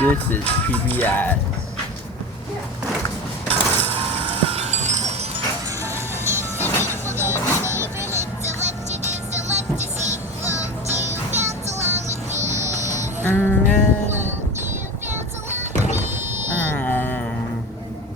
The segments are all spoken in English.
This is PBS.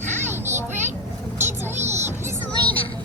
Hi, neighbor. It's me, Miss Elena.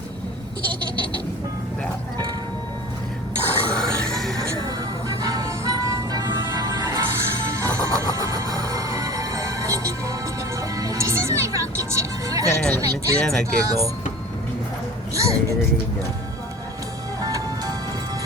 This is my rocket ship where I keep my Miss Elena bouncy giggle. balls.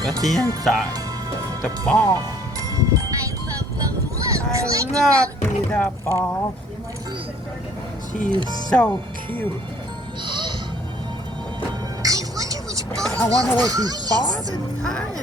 What's the inside? The ball. I love I collecting love them. Peter Ball. She is so cute. I wonder which ball I wonder what is she's the highest. farting.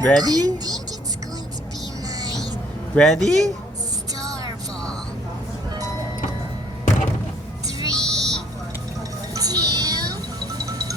Ready? I think it's going to be my Ready? star ball. 3, 2,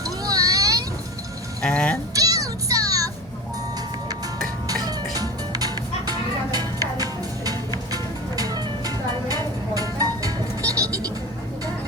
1. And Bounce off!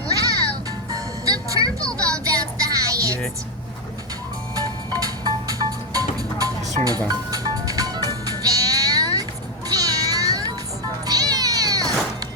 Wow! The purple ball bounced the highest. Swing it back. Bounce, bounce, bounce!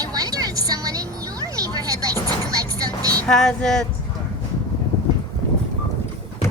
I wonder if someone in your neighborhood likes to collect something. has it.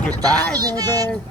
Goodbye, neighbor.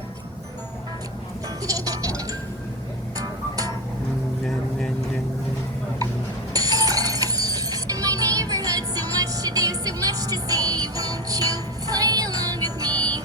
In my neighborhood, so much to do, so much to see. Won't you play along with me?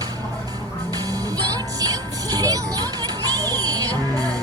Won't you play along with me?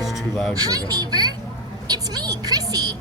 It's too loud, Hi, Sugar. neighbor. It's me, Chrissy.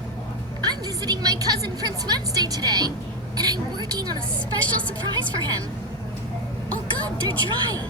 I'm visiting my cousin Prince Wednesday today, and I'm working on a special surprise for him. Oh, good, they're dry.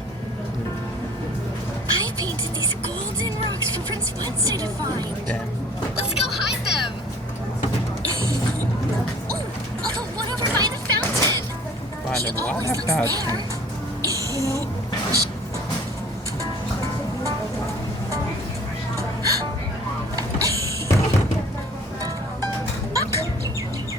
I painted these golden rocks for Prince Wednesday to find. Then Let's go hide them. Oh, I'll go one over by the fountain. by He the always water looks fountain. there.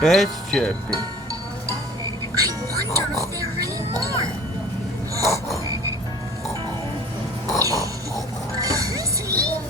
Birds chirping. I wonder if there are any more. Chrissy?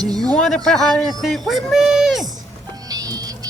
Do you want to play hide and seek with me? Maybe.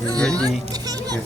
Ready? Thank you.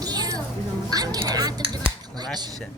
I'm gonna add them to my collection.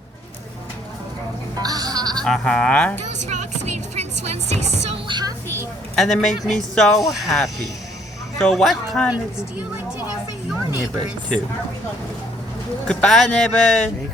Collection. Uh-huh. Those rocks made Prince Wednesday so happy. And it makes me so happy. So what kind Things of do you like to do for your neighbors neighbors? too? Goodbye, neighbors.